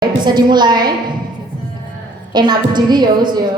Bisa dimulai. Enak berdiri ya us ya.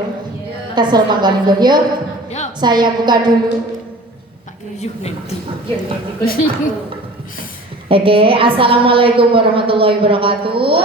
Kesel mangkali yuk. Saya buka dulu. Oke, assalamualaikum warahmatullahi wabarakatuh.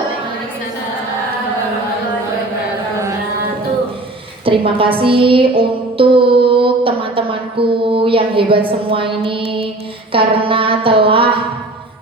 Terima kasih untuk teman-temanku yang hebat semua ini karena telah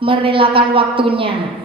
merelakan waktunya.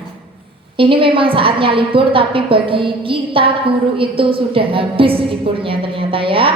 Ini memang saatnya libur, tapi bagi kita guru itu sudah habis liburnya ternyata ya.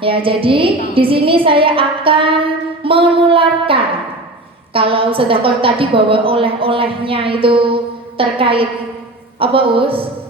Ya, jadi di sini saya akan menularkan. Kalau sedekah tadi bahwa oleh-olehnya itu terkait apa us?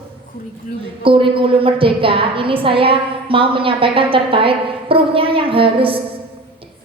Kurikulum Merdeka. Ini saya mau menyampaikan terkait ruhnya yang harus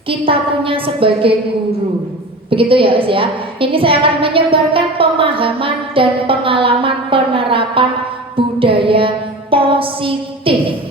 kita punya sebagai guru. Begitu ya Us ya. Ini saya akan menyebarkan pemahaman dan pengalaman penerapan budaya positif.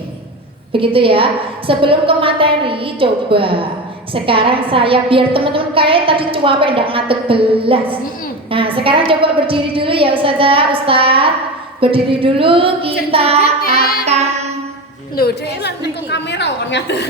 Begitu ya. Sebelum ke materi, coba sekarang saya biar teman-teman kayak tadi cuape ndak ngatek belas. Nah, sekarang coba berdiri dulu ya Ustazah, Ustaz. Berdiri dulu, kita akan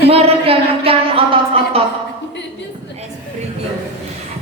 meregangkan otot-otot.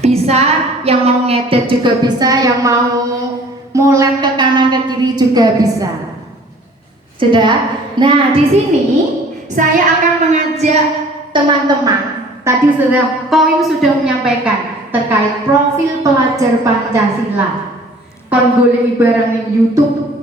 Bisa, yang mau ngedet juga bisa, yang mau molek ke kanan ke kiri juga bisa. Sudah? Nah, di sini saya akan mengajak teman-teman. Tadi Koim sudah menyampaikan terkait profil pelajar Pancasila. Kon boleh bareng YouTube.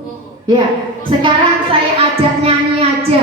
Ya, sekarang saya ajak nyanyi aja.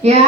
Ya.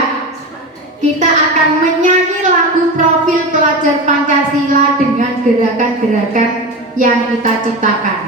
Kita akan menyanyi lagu profil pelajar Pancasila dengan gerakan-gerakan yang kita ciptakan.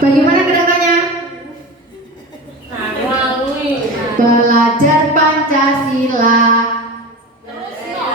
Bagaimana gerakannya? Belajar Pancasila,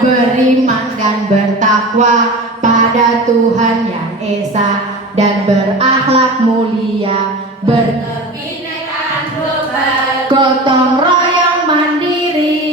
beriman dan bertakwa pada Tuhan Yang Esa dan berakhlak mulia, berkebinekaan global, gotong royong mandiri,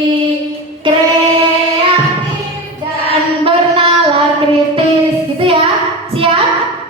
kreatif dan bernalar kritis, gitu ya? Siap?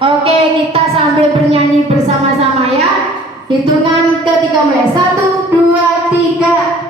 Oke, kita sambil bernyanyi bersama-sama ya. Hitungan ketiga mulai 1, 2, 3.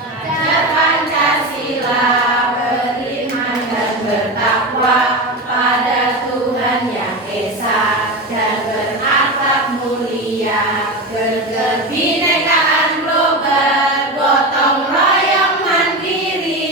Belajar Pancasila, beriman dan bertakwa pada Tuhan Yang Esa dan berakhlak mulia, berkebinekaan global, gotong royong mandiri,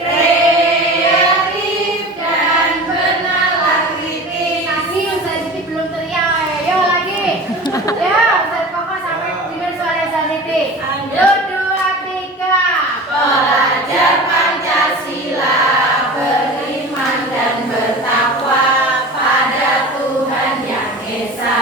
kreatif dan bernalar kritis. Lagi Ustaz Siti belum teriak, ayo lagi. Ya, Ustaz Koko sampai dengar suara Ustaz Siti. 1, 2, 3. Belajar Pancasila, beriman dan bertakwa pada Tuhan Yang Esa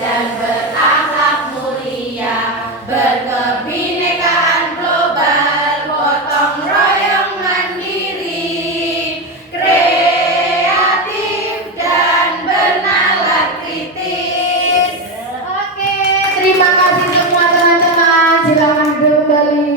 dan berakhlak mulia, berkebinekaan global, gotong royong mandiri, kreatif dan bernalar kritis. Oke, terima kasih semua teman-teman. Silakan duduk kembali.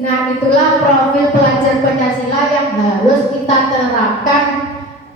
Nah, itulah profil pelajar Pancasila yang harus kita terapkan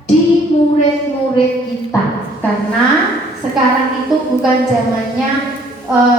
di murid-murid kita, karena sekarang itu bukan zamannya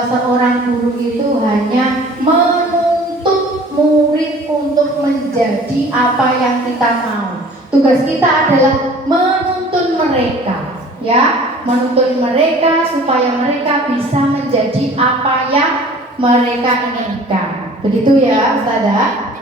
seorang guru itu hanya menuntut murid untuk menjadi apa yang kita mau. Tugas kita adalah menuntun mereka, ya, menuntun mereka supaya mereka bisa menjadi apa yang mereka inginkan. Begitu ya, Ustazah?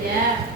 Ya.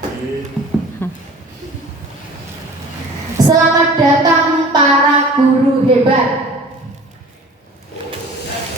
Selamat datang para guru hebat.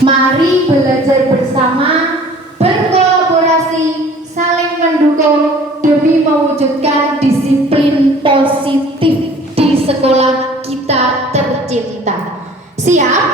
Mari belajar bersama, berkolaborasi, saling mendukung demi mewujudkan disiplin positif di sekolah kita tercinta. Siap?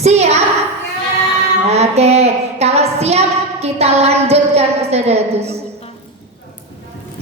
Siap? Oke, kalau siap kita lanjutkan Ustazatus.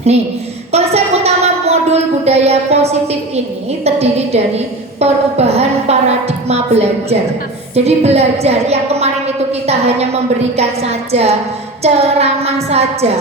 Nih, konsep utama modul budaya positif ini terdiri dari perubahan paradigma belajar. Jadi belajar yang kemarin itu kita hanya memberikan saja, ceramah saja.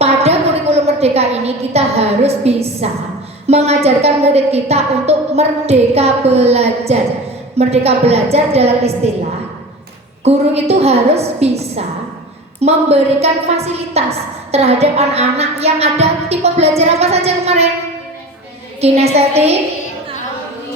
Pada kurikulum Merdeka ini kita harus bisa mengajarkan murid kita untuk merdeka belajar. Merdeka belajar dalam istilah guru itu harus bisa memberikan fasilitas terhadap anak-anak yang ada tipe belajar apa saja kemarin? Kinestetik,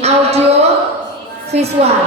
audio, visual.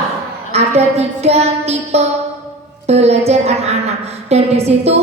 Ada 3 tipe belajar anak-anak, dan di situ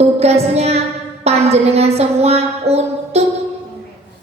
tugasnya panjenengan semua untuk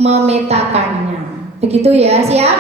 memetakannya. Begitu ya, siap?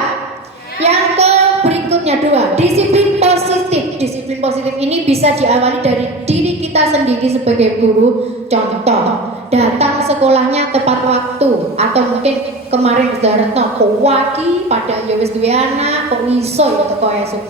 Yang ke berikutnya 2, disiplin positif. Disiplin positif ini bisa diawali dari diri kita sendiri sebagai guru. Contoh, datang sekolahnya tepat waktu, atau mungkin kemarin sudah retno kok wagi pada ya wis duwe anak kok iso ya teko esuk.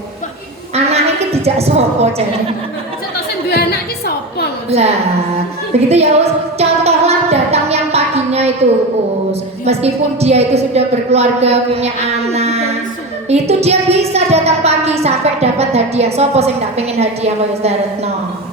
Anak iki dijak sapa jane? Sing duwe anak iki sapa? Lah, begitu ya Us. Contohlah datang yang paginya itu Us. Meskipun dia itu sudah berkeluarga, punya anak, itu dia bisa datang pagi sampai dapat hadiah. Sopo sing gak pengen hadiah kaya Staretno.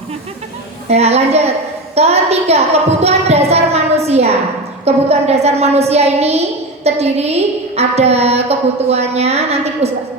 Ya, lanjut. Ketiga, kebutuhan dasar manusia. Kebutuhan dasar manusia ini terdiri ada kebutuhannya, nanti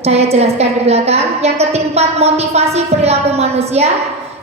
saya jelaskan di belakang. Yang keempat, motivasi perilaku manusia.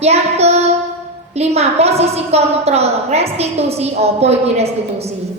Yang kelima, posisi kontrol restitusi. Opo iki restitusi?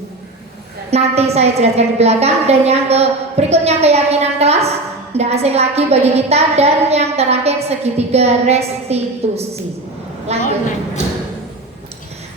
Nanti saya jelaskan di belakang. Dan yang berikutnya keyakinan kelas, tidak asing lagi bagi kita. Dan yang terakhir segitiga restitusi. Lanjut.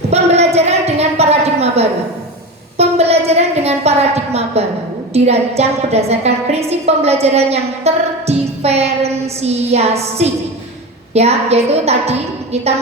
Pembelajaran dengan paradigma baru. Pembelajaran dengan paradigma baru dirancang berdasarkan prinsip pembelajaran yang terdiferensiasi. Ya, yaitu tadi kita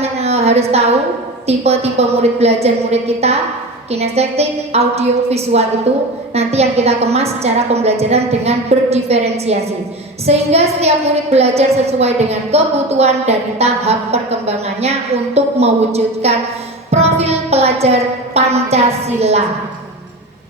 harus tahu tipe-tipe murid belajar murid kita. Kinestetik, audio, visual itu nanti yang kita kemas secara pembelajaran dengan berdiferensiasi, sehingga setiap murid belajar sesuai dengan kebutuhan dan tahap perkembangannya untuk mewujudkan profil pelajar Pancasila.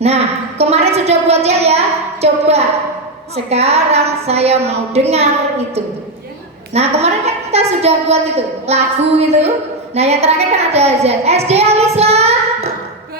Nah, kemarin sudah buat ya? Coba sekarang saya mau dengar itu. Nah, kemarin kan kita sudah buat itu lagu itu. Nah, yang terakhir kan ada azan. SD Alisla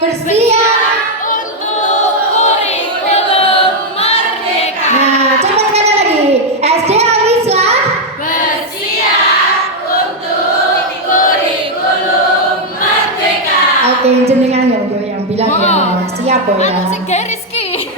bersiap untuk kurikulum merdeka. Nah, coba sekali lagi. SD Alisla bersiap untuk kurikulum merdeka. Oke, jenengan yo yang bilang ya siap ya. Anu sing garis ki.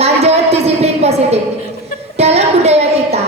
Lanjut, disiplin positif. Dalam budaya kita,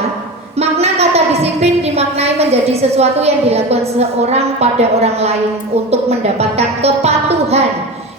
makna kata disiplin dimaknai menjadi sesuatu yang dilakukan seorang pada orang lain untuk mendapatkan kepatuhan.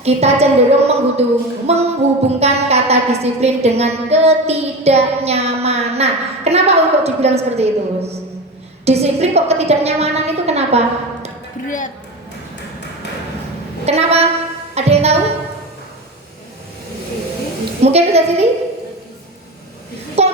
Kita cenderung menghubungkan kata disiplin dengan ketidaknyamanan. Kenapa untuk dibilang seperti itu? Disiplin kok ketidaknyamanan itu kenapa? Berat. Kenapa? Ada yang tahu? Mungkin bisa sini? Kok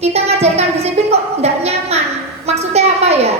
kita ngajarkan disiplin kok tidak nyaman? Maksudnya apa ya?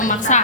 Memaksa.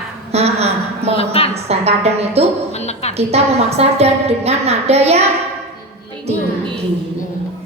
Memaksa. Kadang itu Menekan. kita memaksa dan dengan nada yang tinggi.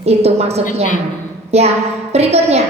Itu maksudnya. Ya, berikutnya.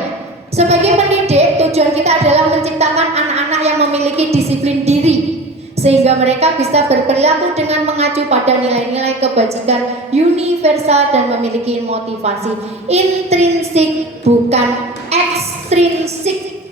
Sebagai pendidik, tujuan kita adalah menciptakan anak-anak yang memiliki disiplin diri, sehingga mereka bisa berperilaku dengan mengacu pada nilai-nilai kebajikan universal dan memiliki motivasi intrinsik bukan ekstrinsik.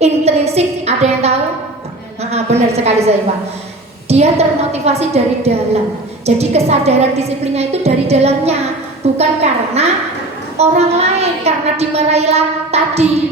Intrinsik ada yang tahu? Benar sekali saya Pak. Dia termotivasi dari dalam. Jadi kesadaran disiplinnya itu dari dalamnya, bukan karena orang lain, karena dimarahilah tadi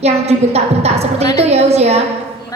yang dibentak-bentak seperti itu ya Us ya.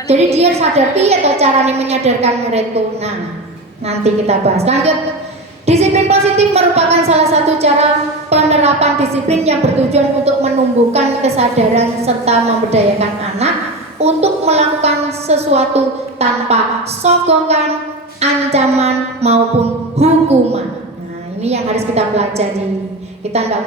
Jadi dia sadar piye atau caranya menyadarkan muridku. Nah, nanti kita bahas. Lanjut. Disiplin positif merupakan salah satu cara penerapan disiplin yang bertujuan untuk menumbuhkan kesadaran serta memberdayakan anak untuk melakukan sesuatu tanpa sokongan, ancaman maupun hukuman. Nah, ini yang harus kita pelajari. Kita tidak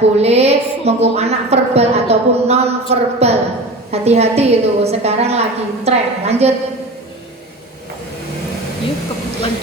boleh menghukum anak verbal ataupun non verbal. Hati-hati itu, sekarang lagi tren. Lanjut.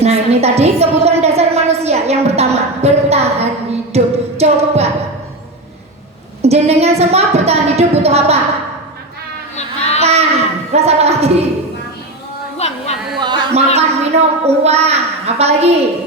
Nah, ini tadi kebutuhan dasar manusia. Yang pertama, bertahan hidup. Coba jenengan semua bertahan hidup butuh apa? Makan. Terus apa lagi? Uang. Makan, minum, uang. Apa lagi?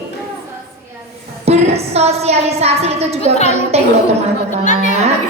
bersosialisasi itu juga penting loh teman-teman.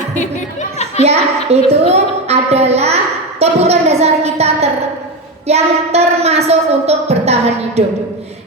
Ya, itu adalah kebutuhan dasar kita yang termasuk untuk bertahan hidup.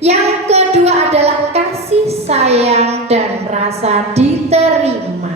Yang kedua adalah kasih sayang dan rasa diterima.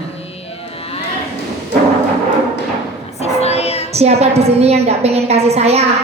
Kasih sayang. Siapa di sini yang nggak pengen kasih sayang?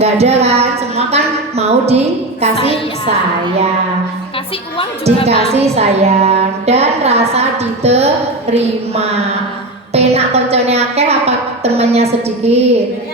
Nggak ada kan? Semua kan mau dikasih sayang, Kasih uang juga. dikasih sayang dan rasa diterima. Penak koncone akeh apa temannya sedikit?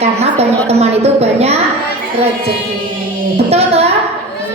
Karena banyak teman itu banyak rezeki. Betul toh?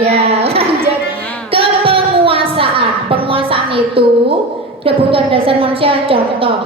Ya, lanjut ke penguasaan. Penguasaan itu kebutuhan dasar manusia. Contoh,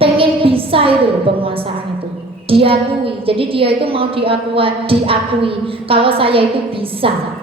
pengen bisa itu loh, penguasaan itu diakui. Jadi dia itu mau diakui kalau saya itu bisa.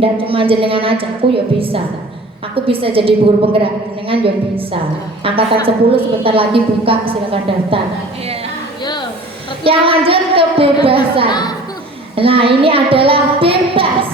Dan cuma jenengan aja, aku ya bisa. Aku bisa jadi guru penggerak, jenengan ya bisa. Angkatan 10 sebentar lagi buka, silakan daftar. Iya. Yo. Yang lanjut kebebasan. Nah, ini adalah bebas,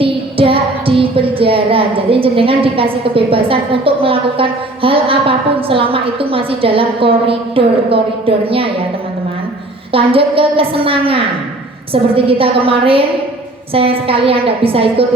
tidak dipenjara. Jadi jenengan dikasih kebebasan untuk melakukan hal apapun selama itu masih dalam koridornya ya teman-teman. Lanjut ke kesenangan. Seperti kita kemarin, sayang sekali yang tidak bisa ikut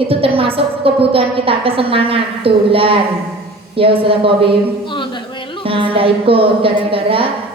itu termasuk kebutuhan kita, kesenangan, dolan. Ya Ustaz Kobim. Oh, enggak melu. Nah, tidak ikut gara-gara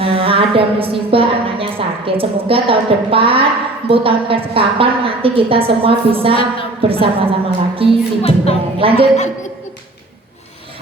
ada musibah, anaknya sakit. Semoga tahun depan, tahun kapan nanti kita semua bisa bersama-sama lagi liburan. Lanjut.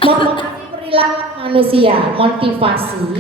Motivasi perilaku manusia. Motivasi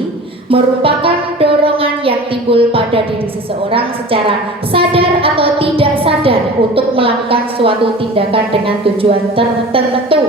merupakan dorongan yang timbul pada diri seseorang secara sadar atau tidak sadar untuk melakukan suatu tindakan dengan tujuan tertentu.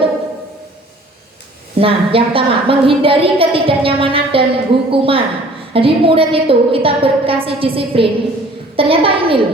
Nah, yang pertama, menghindari ketidaknyamanan dan hukuman. Jadi murid itu kita berkasih disiplin, ternyata ini loh,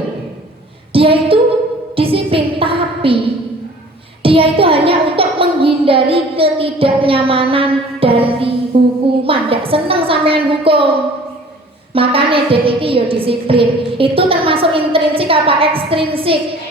dia itu disiplin tapi dia itu hanya untuk menghindari ketidaknyamanan dari hukuman. Tidak senang sampean hukum, makanya dek iki yo disiplin. Itu termasuk intrinsik apa ekstrinsik?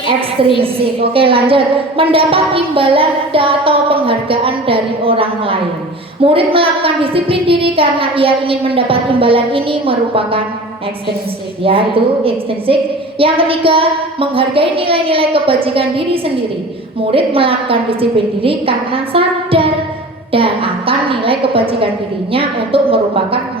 Ekstrinsik. Oke, lanjut. Mendapat imbalan atau penghargaan dari orang lain. Murid melakukan disiplin diri karena ia ingin mendapat imbalan, ini merupakan ekstrinsik. Ya, itu ekstrinsik. Yang ketiga, menghargai nilai-nilai kebajikan diri sendiri. Murid melakukan disiplin diri karena sadar dan akan nilai kebajikan dirinya untuk merupakan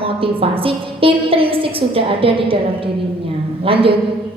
motivasi intrinsik sudah ada di dalam dirinya. Lanjut.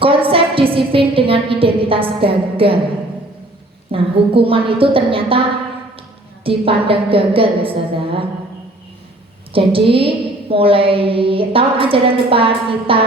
Konsep disiplin dengan identitas gagal. Nah, hukuman itu ternyata dipandang gagal, Ustazah. Jadi mulai tahun ajaran depan kita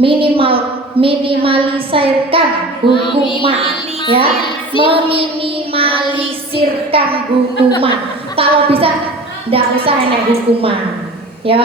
minimalisirkan hukuman, ya, meminimalisirkan hukuman. Kalau bisa, tidak usah enak hukuman, ya.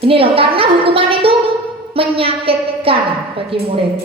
Ini loh, karena hukuman itu menyakitkan bagi murid,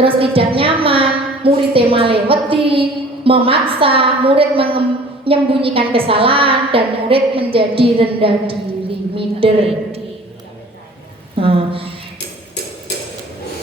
terus tidak nyaman, murid malah wedi, memaksa murid menyembunyikan kesalahan dan murid menjadi rendah diri, minder. Nah,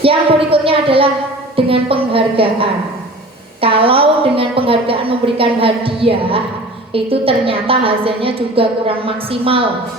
yang berikutnya adalah dengan penghargaan. Kalau dengan penghargaan memberikan hadiah, itu ternyata hasilnya juga kurang maksimal.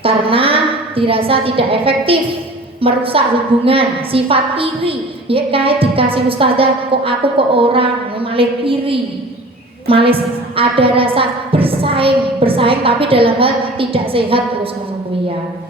Karena dirasa tidak efektif, merusak hubungan, sifat iri. Ya kayak dikasih ustazah, kok aku kok orang, malah iri, malah ada rasa bersaing tapi dalam hal tidak sehat terus ya.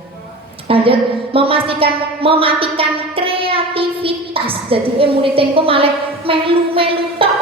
Lanjut, mematikan kreativitas. Jadi murid engko malah melu tok,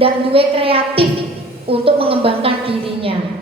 ndak duwe kreatif untuk mengembangkan dirinya.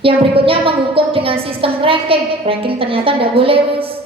Yang berikutnya, menghukum dengan sistem ranking. Ranking ternyata tidak boleh, Us.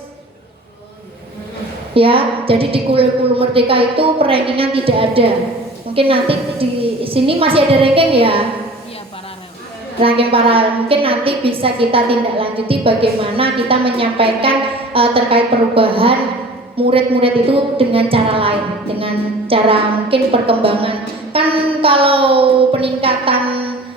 Ya, jadi di Kulu Merdeka itu rankingan tidak ada. Mungkin nanti di sini masih ada ranking ya. Iya, paralel. Ranking paralel. Mungkin nanti bisa kita tindak lanjuti bagaimana kita menyampaikan terkait perubahan murid-murid itu dengan cara lain, dengan cara mungkin perkembangan. Kan kalau peningkatan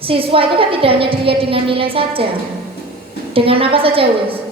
siswa itu kan tidak hanya dilihat dengan nilai saja. Dengan apa saja, Us?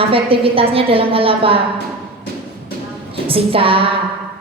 Afektivitasnya dalam hal apa? Sikap,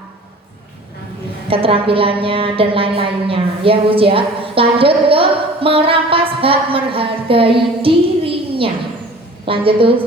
keterampilannya dan lain-lainnya. Ya Gus ya. Lanjut ke merampas hak menghargai dirinya. Lanjut terus.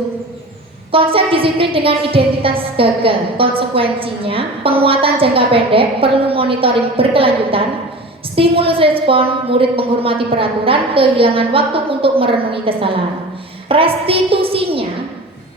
Konsep disiplin dengan identitas gagal, konsekuensinya penguatan jangka pendek, perlu monitoring berkelanjutan, stimulus respon, murid menghormati peraturan, kehilangan waktu untuk merenungi kesalahan. Restitusinya,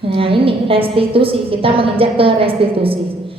nah ini restitusi, kita menginjak ke restitusi.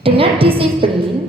Dengan disiplin,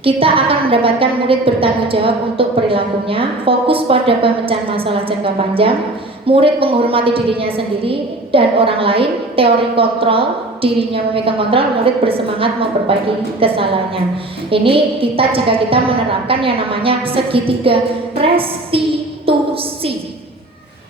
kita akan mendapatkan murid bertanggung jawab untuk perilakunya, fokus pada pemecahan masalah jangka panjang, murid menghormati dirinya sendiri dan orang lain, teori kontrol, dirinya memegang kontrol, murid bersemangat memperbaiki kesalahannya. Ini jika kita menerapkan yang namanya segitiga restitusi.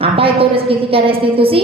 Apa itu segitiga restitusi?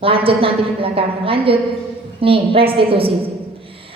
Lanjut nanti di belakang. Lanjut. Nih, restitusi.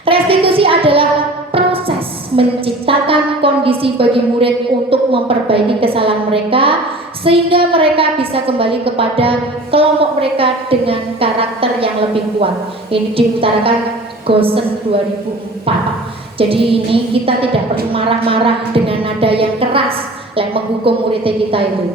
Restitusi adalah proses menciptakan kondisi bagi murid untuk memperbaiki kesalahan mereka sehingga mereka bisa kembali kepada kelompok mereka dengan karakter yang lebih kuat. Ini diutarakan Gosen 2004. Jadi ini kita tidak perlu marah-marah dengan nada yang keras yang menghukum murid kita itu.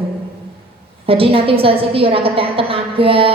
Jadi nanti Ustaz Siti ora ketek tenaga.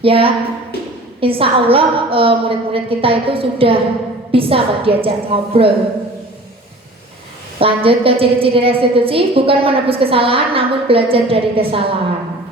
Ya. Insya Allah murid-murid kita itu sudah bisa kok diajak ngobrol. Lanjut ke ciri-ciri restitusi, bukan menebus kesalahan namun belajar dari kesalahan.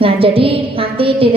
Nah jadi nanti di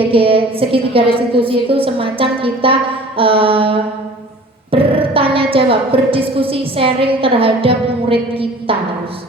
segitiga restitusi itu semacam kita bertanya jawab, berdiskusi, sharing terhadap murid kita terus.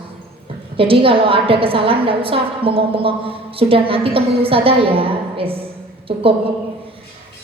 Jadi kalau ada kesalahan nggak usah bengong-bengong, sudah nanti temui ustazah ya, wes. Cukup.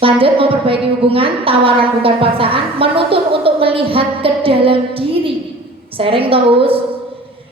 Lanjut, memperbaiki hubungan, tawaran bukan paksaan, menuntut untuk melihat ke dalam diri, sharing terus,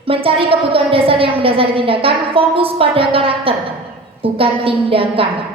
mencari kebutuhan dasar yang mendasari tindakan, fokus pada karakter bukan tindakan,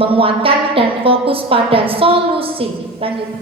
menguatkan dan fokus pada solusi. Lanjut.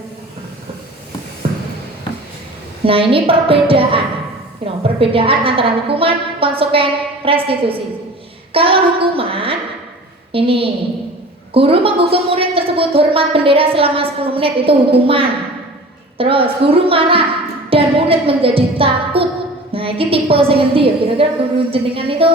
Nah ini perbedaan antara hukuman, konsekuen, restitusi. Kalau hukuman ini guru menghukum murid tersebut hormat bendera selama 10 menit, itu hukuman. Terus guru marah dan murid menjadi takut. Nah, ini tipe sing endi ya? Kira-kira guru jenengan itu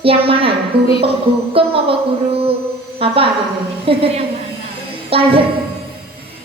yang mana? Guru penghukum apa guru apa gitu? Lanjut.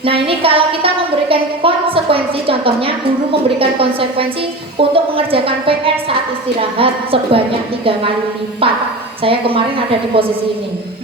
Nah, ini kalau kita memberikan konsekuensi, contohnya guru memberikan konsekuensi untuk mengerjakan PR saat istirahat sebanyak 3 kali lipat. Saya kemarin ada di posisi ini.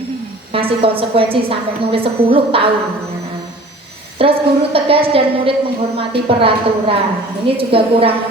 Ngasih konsekuensi sampai nulis 10 tahun. Terus guru tegas dan murid menghormati peraturan. Ini juga kurang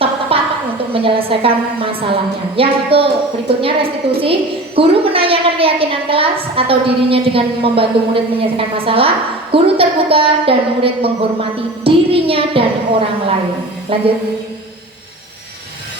tepat untuk menyelesaikan masalahnya. Yang itu berikutnya restitusi. Guru menanyakan keyakinan kelas atau dirinya dengan membantu murid menyelesaikan masalah. Guru terbuka dan murid menghormati dirinya dan orang lain. Lanjut.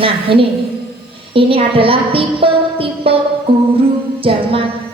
Nah ini adalah tipe-tipe guru zaman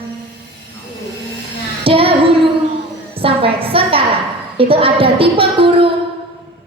dahulu sampai sekarang. Itu ada tipe guru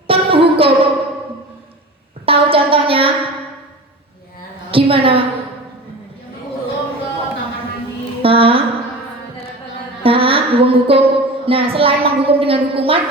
penghukum. Tahu contohnya? Gimana? Menghukum. Nah, selain menghukum dengan hukuman,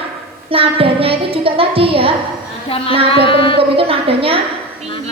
nadanya itu juga tadi ya. Nada penghukum itu nadanya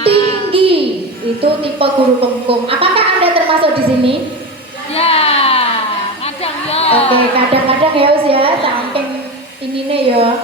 tinggi. Itu tipe guru penghukum. Apakah Anda termasuk di sini? Ya. Ya. Oke, kadang-kadang ya Us ya, saking ini nih ya,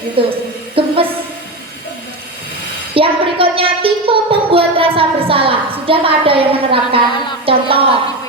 gitu, gemes. Yang berikutnya tipe pembuat rasa bersalah. Sudah ada yang menerapkan? Contoh,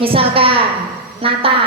misalkan Nata,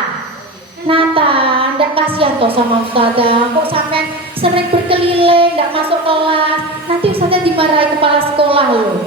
ndak kasihan toh sama ustazah, kok sampai sering berkeliling, ndak masuk kelas, nanti ustazah dimarahi kepala sekolah loh.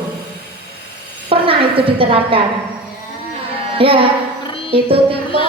Pernah itu diterapkan? Ya. Itu tipe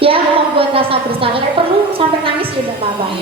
yang membuat rasa bersalah. Perlu sampai nangis ya tidak apa-apa.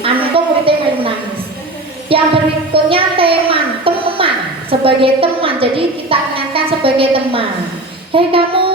Anakku muridnya main menangis. Yang berikutnya teman sebagai teman. Jadi kita ingatkan sebagai teman. Hei kamu.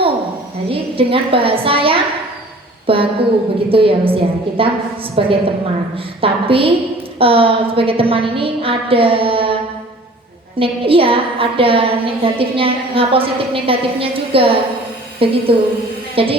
Jadi dengan bahasa yang baku begitu ya Mas ya. Kita sebagai teman. Tapi sebagai teman ini ada ada negatifnya, positif negatifnya juga. Begitu. Jadi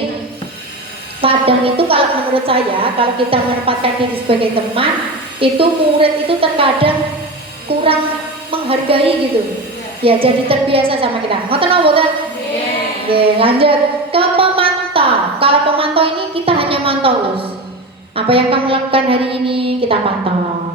kadang itu kalau menurut saya, kalau kita menempatkan diri sebagai teman, itu murid itu terkadang kurang menghargai gitu. Ya jadi terbiasa sama kita. Ngoten apa mboten? Oke, lanjut ke pemantau. Kalau pemantau ini kita hanya mantau. Apa yang kamu lakukan hari ini kita pantau.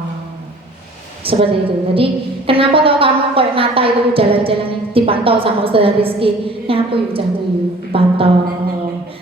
Seperti itu. Jadi kenapa tau kamu kayak nata itu jalan-jalan dipantau sama Ustaz Rizky? Nyapu yuk jago yuk dipantau.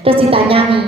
Terus ditanyai,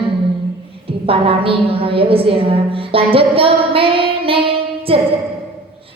diparani ngono ya wis ya. Lanjut ke manajer.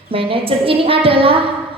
Manajer ini adalah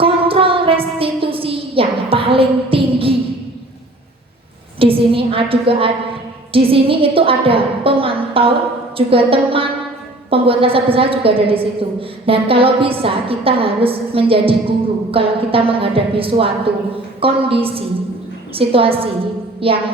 kontrol restitusi yang paling tinggi. Di sini di sini itu ada pemantau, juga teman, pembuat rasa bersalah juga ada di situ. Dan kalau bisa kita harus menjadi guru kalau kita menghadapi suatu kondisi, situasi yang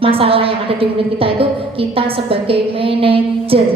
masalah yang ada di murid kita itu kita sebagai manajer.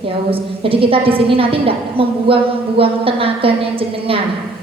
Ya us. Jadi kita di sini nanti tidak membuang-buang tenaganya jenengan.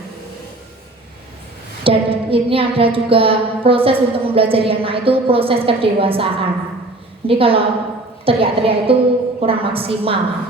Dan ini ada juga proses untuk mempelajari anak itu proses kedewasaan. Jadi kalau teriak-teriak itu kurang maksimal.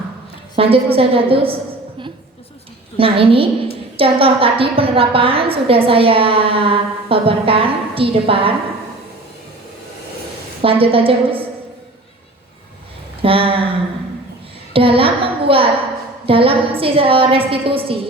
Lanjut Ustaz Datus. Nah ini contoh tadi penerapan sudah saya paparkan di depan. Lanjut aja Us. Nah dalam restitusi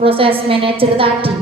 proses manajer tadi,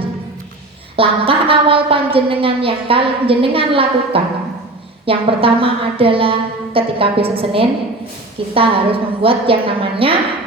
langkah awal panjenengan yang jenengan lakukan yang pertama adalah ketika besok Senin kita harus membuat yang namanya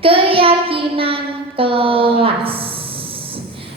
keyakinan kelas.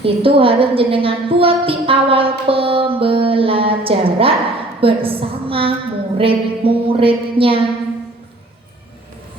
Itu harus jenengan buat di awal pembelajaran bersama murid-muridnya.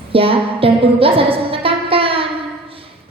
Ya, dan guru kelas harus menekankan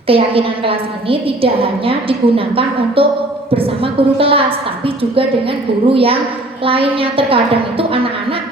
keyakinan kelas ini tidak hanya digunakan untuk bersama guru kelas, tapi juga dengan guru yang lainnya. Terkadang itu anak-anak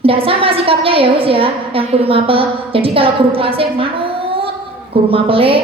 tidak sama sikapnya ya Us ya, yang guru mapel. Jadi kalau guru kelasnya manut, guru mapelnya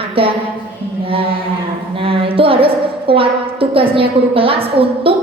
agak enggak. Nah itu harus kuat tugasnya guru kelas untuk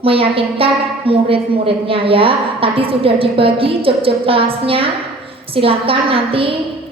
meyakinkan murid-muridnya ya. Tadi sudah dibagi job-job kelasnya, silakan nanti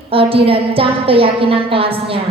dirancang keyakinan kelasnya.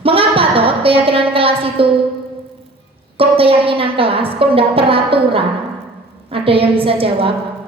Mengapa toh keyakinan kelas itu? Kok keyakinan kelas? Kok tidak peraturan? Ada yang bisa jawab?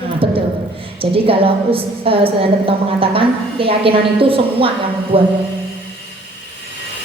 Nah, betul. Jadi kalau Saudara Ketua mengatakan keyakinan itu semua yang membuat.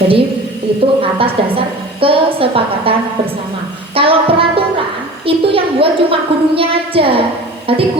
Jadi itu atas dasar kesepakatan bersama. Kalau peraturan itu yang buat cuma gurunya aja. Jadi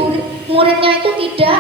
muridnya itu tidak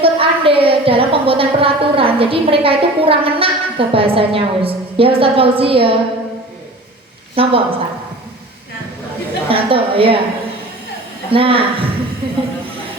ikut andil dalam pembuatan peraturan. Jadi mereka itu kurang enak ke bahasanya Us. Ya Ustaz Fauzi ya. Napa Ustaz? Nah, ya. Nah,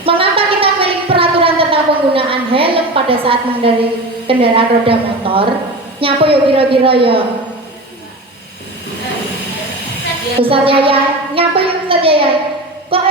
mengapa kita pilih peraturan tentang penggunaan helm pada saat mengendarai kendaraan roda motor? Nyapa yuk kira-kira ya. Ustaz Yaya, nyapa yuk Ustaz Yaya. Kok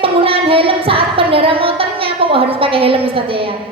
penggunaan helm saat pengendara motornya kok harus pakai helm Ustaz Yaya?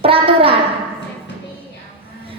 Peraturan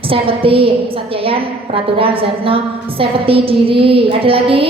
safety, Ustaz Yayan, peraturan Zatno, safety diri. Ada lagi?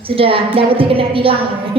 Sudah, dapat kena tilang.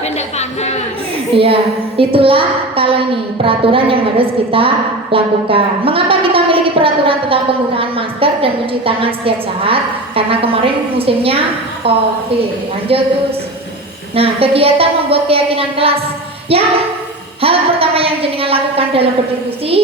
Pendek panas. Ya, itulah kalau ini peraturan yang harus kita lakukan. Mengapa kita memiliki peraturan tentang penggunaan masker dan mencuci tangan setiap saat? Karena kemarin musimnya COVID. Lanjut terus. Nah, kegiatan membuat keyakinan kelas. Yang hal pertama yang jenengan lakukan dalam berdiskusi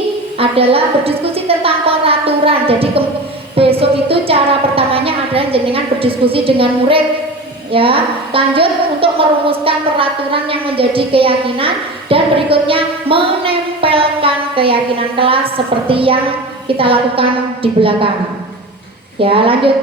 adalah berdiskusi tentang peraturan. Jadi besok itu cara pertamanya adalah jenengan berdiskusi dengan murid. Ya, lanjut untuk merumuskan peraturan yang menjadi keyakinan dan berikutnya menempelkan keyakinan kelas seperti yang kita lakukan di belakang. Ya, lanjut.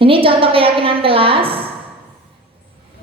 Ini contoh keyakinan kelas.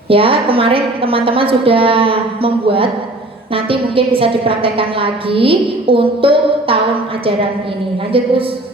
Ya, kemarin teman-teman sudah membuat. Nanti mungkin bisa dipraktekkan lagi untuk tahun ajaran ini. Lanjut, Gus.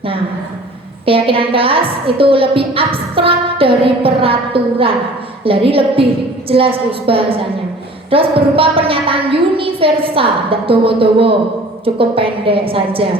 Nah, keyakinan kelas itu lebih abstrak dari peraturan, jadi lebih jelas Us bahasanya. Terus berupa pernyataan universal, tidak dowo-dowo, cukup pendek saja.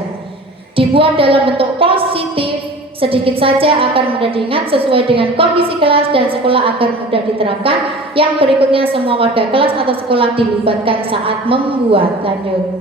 Dibuat dalam bentuk positif, sedikit saja akan mudah diingat sesuai dengan kondisi kelas dan sekolah agar mudah diterapkan. Yang berikutnya semua warga kelas atau sekolah dilibatkan saat membuat. Lanjut.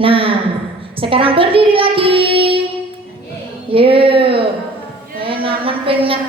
Nah, sekarang berdiri lagi. Yuk, enak pengen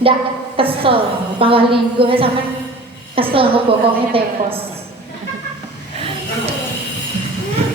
ndak kesel, malah linggo sama kesel ngebokongnya tepos.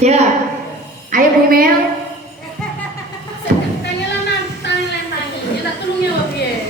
Ya, ayo Bu Mel.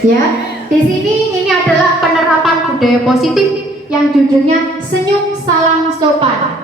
Ya, di sini ini adalah penerapan budaya positif yang judulnya senyum salam sopan.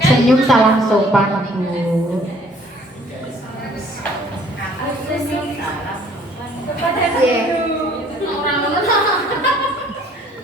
Senyum salam sopan, Bu.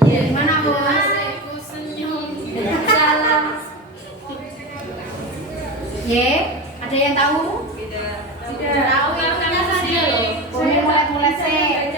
Gimana, Bu? Salam. Ada yang tahu? Tidak. Tahu yang mana saja loh. Boleh mulai sih.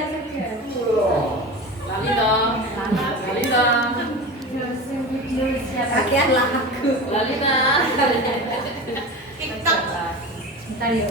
Lali dong. Bagian lagu. Lali dong. TikTok. Bentar ya.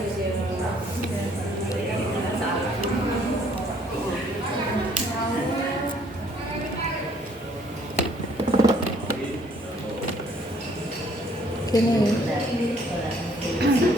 Sini.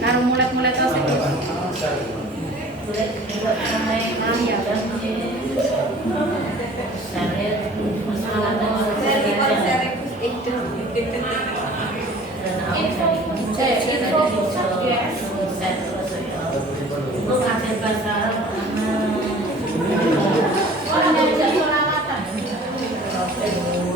Taruh mulet-mulet terus.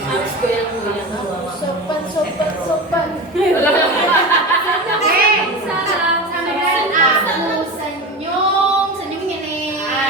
Harus goyang-goyang. Sopan.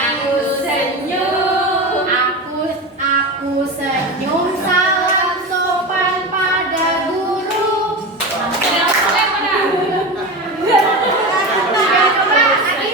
Aku senyum ini. Aku senyum salam sopan pada guru.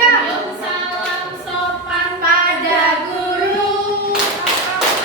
Salam sopan pada guru.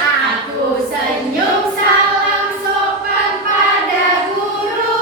Aku senyum salam sopan pada guru.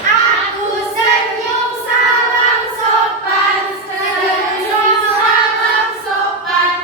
Aku senyum salam sopan. Senyum salam sopan.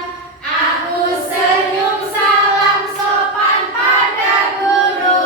Aku senyum salam sopan pada guru.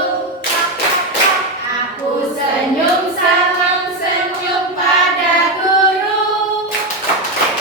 Aku senyum senyum pada guru.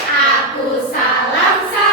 Aku salam pada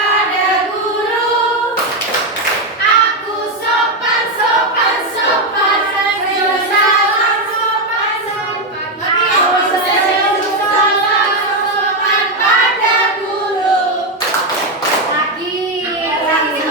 guru. Aku sopan senyum salam sopan. Aku senyum salam sopan pada guru. Orang itu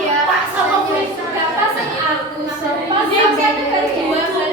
ya. Pak sama gue berapa sih aku sopan sampai kedua kali.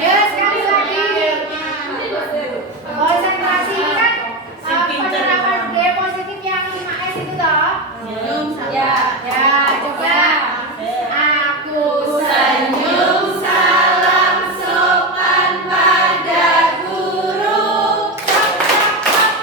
Ya sekali lagi. Konsentrasi kan penerapan budaya positif yang 5S itu toh. Ya, coba. Aku senyum salam sopan pada guru.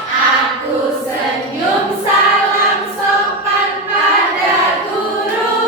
Aku senyum salam sopan pada guru.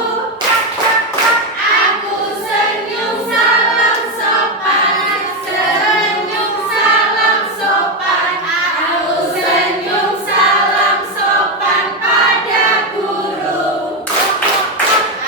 Aku senyum salam sopan. Senyum salam sopan. Aku senyum salam sopan pada guru.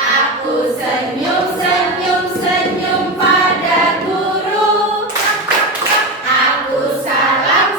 Aku senyum senyum pada guru. Aku salam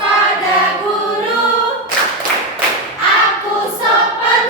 pada guru. Aku sopan.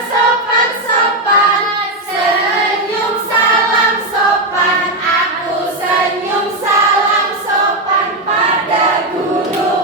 Senyum salam sopan. Aku senyum salam sopan pada guru.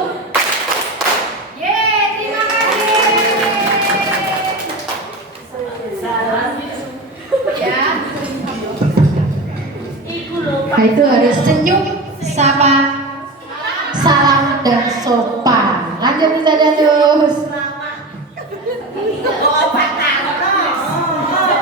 Terima kasih. Ya. Nah, itu harus senyum, sapa, salam dan sopan. Lanjut saja terus.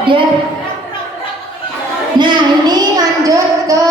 Ya. Nah, ini lanjut ke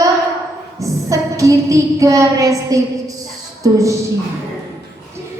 segitiga restitusi.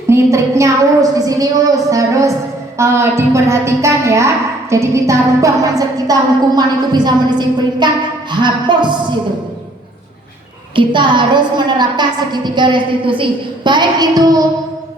Ini triknya di sini harus diperhatikan ya. Jadi kita rubah mindset kita, hukuman itu bisa mendisiplinkan, hapus itu. Kita harus menerapkan segitiga restitusi. Baik itu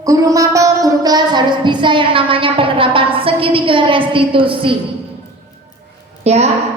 guru mapel, guru kelas harus bisa yang namanya penerapan segitiga restitusi. Ya.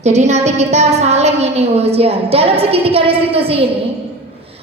Jadi nanti kita saling ini ya. Dalam segitiga restitusi ini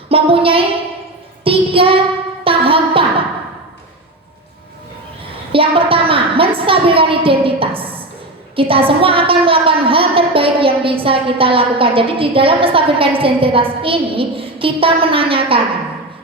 mempunyai 3 tahapan. Yang pertama, menstabilkan identitas. Kita semua akan melakukan hal terbaik yang bisa kita lakukan. Jadi di dalam menstabilkan identitas ini, kita menanyakan,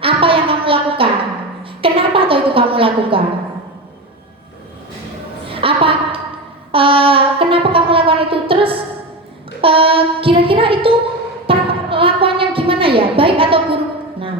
apa yang kamu lakukan? Kenapa itu kamu lakukan? Kenapa kamu lakukan itu? Terus kira-kira itu perlakuannya gimana ya? Baik atau buruk? Nah,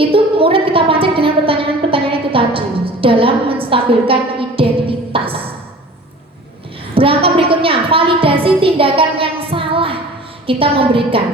itu murid kita pancing dengan pertanyaan-pertanyaan itu tadi dalam menstabilkan identitas. Berangkat berikutnya, validasi tindakan yang salah. Kita memberikan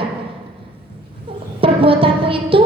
perbuatanmu itu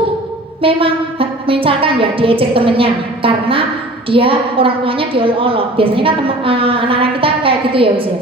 memang misalkan ya diejek temennya karena dia orang tuanya diolok-olok. Biasanya kan anak-anak kita kayak gitu ya usia.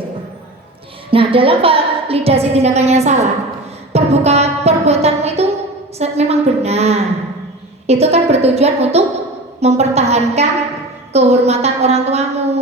Nah, dalam validasi tindakannya salah, perbuatanmu itu memang benar. Itu kan bertujuan untuk mempertahankan kehormatan orang tuamu.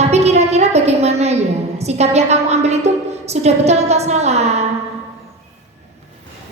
Tapi kira-kira bagaimana ya? Sikap yang kamu ambil itu sudah betul atau salah?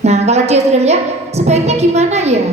Nah, kalau dia sudah menjawab, sebaiknya gimana ya?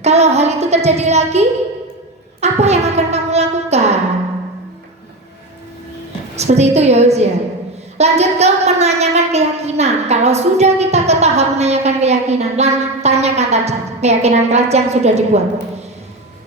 Kalau hal itu terjadi lagi, apa yang akan kamu lakukan? Seperti itu ya usia. Lanjut ke menanyakan keyakinan. Kalau sudah kita ke tahap menanyakan keyakinan, tanyakan tadi keyakinan kelas yang sudah dibuat.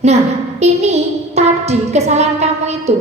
Nah, ini tadi kesalahan kamu itu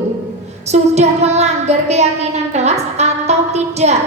sudah melanggar keyakinan kelas atau tidak?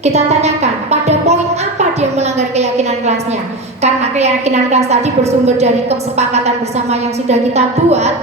Kita tanyakan pada poin apa dia melanggar keyakinan kelasnya. Karena keyakinan kelas tadi bersumber dari kesepakatan bersama yang sudah kita buat.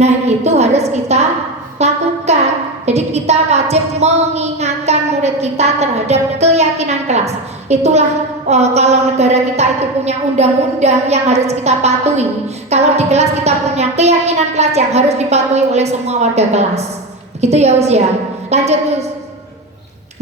Nah, itu harus kita lakukan. Jadi kita wajib mengingatkan murid kita terhadap keyakinan kelas. Itulah kalau negara kita itu punya undang-undang yang harus kita patuhi. Kalau di kelas kita punya keyakinan kelas yang harus dipatuhi oleh semua warga kelas. Gitu ya usia. Lanjut Gus.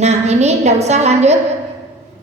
Nah, ini tidak usah lanjut.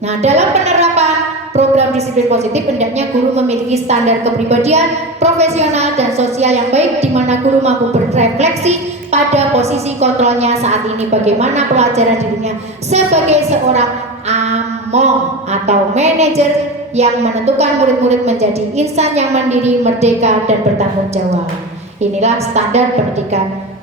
Nah, dalam penerapan program disiplin positif hendaknya guru memiliki standar kepribadian, profesional dan sosial yang baik, di mana guru mampu berefleksi pada posisi kontrolnya saat ini, bagaimana pelajaran dirinya sebagai seorang among atau manajer yang menentukan murid-murid menjadi insan yang mandiri, merdeka dan bertanggung jawab. Inilah standar pendidikan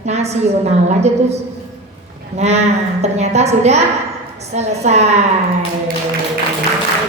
nasional. Lanjut terus. Nah, ternyata sudah selesai.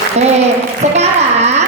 Oke, sekarang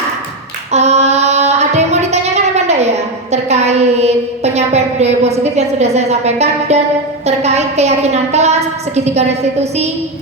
ada yang mau ditanyakan apa enggak ya terkait penyampaian budaya positif yang sudah saya sampaikan dan terkait keyakinan kelas, segitiga restitusi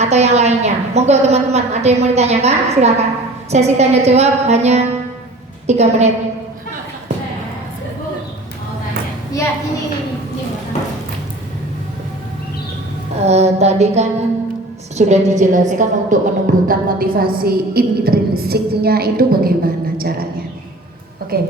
atau yang lainnya? Monggo teman-teman, ada yang mau ditanyakan? Silakan. Sesi tanya jawab hanya 3 menit. Ya, ini. Tadi kan sudah dijelaskan untuk menumbuhkan motivasi intrinsiknya itu bagaimana caranya? Oke.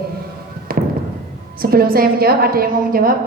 Sebelum saya menjawab, ada yang mau menjawab?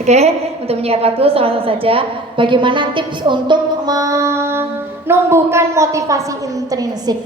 Oke, untuk menyingkat waktu langsung saja. Bagaimana tips untuk menumbuhkan motivasi intrinsik?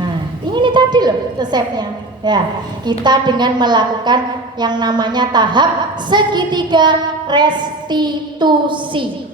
Nah, ini tadi loh resepnya. Ya, kita dengan melakukan yang namanya tahap segitiga restitusi.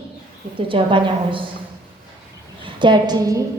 Itu jawabannya, Us. Jadi,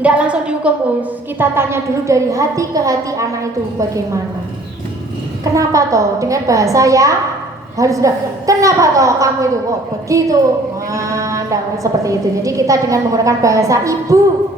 tidak langsung dihukum, Us. Kita tanya dulu dari hati ke hati anak itu bagaimana. Kenapa toh? Dengan bahasa yang harus kenapa toh kamu itu kok begitu? Nah, tidak seperti itu. Jadi kita dengan menggunakan bahasa ibu.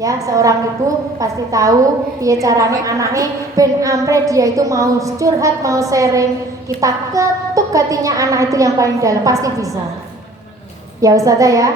Ya, seorang ibu pasti tahu dia caranya anaknya ben ampre dia itu mau curhat, mau sharing. Kita ketuk hatinya anak itu yang paling dalam, pasti bisa. Ya Ustazah ya.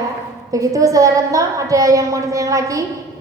Begitu Ustazah Retno, ada yang mau ditanya lagi?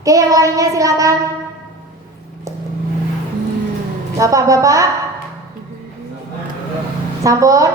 Oke, yang lainnya silakan. Bapak-bapak. Sampun?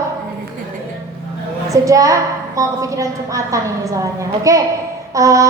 Sudah mau kepikiran Jumatan ini soalnya. Oke,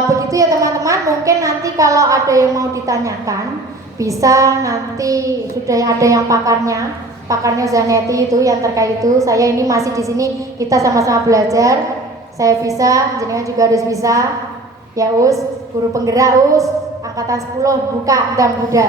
begitu ya teman-teman. Mungkin nanti kalau ada yang mau ditanyakan, bisa nanti sudah ada yang pakarnya Zanetti itu yang terkait itu. Saya ini masih di sini, kita sama-sama belajar. Saya bisa, jenengan juga harus bisa. Ya Us, guru penggerak Us, angkatan 10 buka dan Buddha.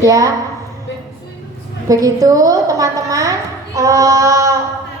Ya, begitu teman-teman.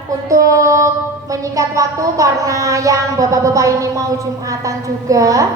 Untuk menyingkat waktu karena yang bapak-bapak ini mau Jumatan juga,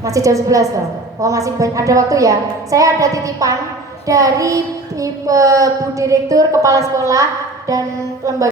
masih jam 11 loh. Oh masih ada waktu ya. Saya ada titipan dari Bu Direktur Kepala Sekolah dan lembaga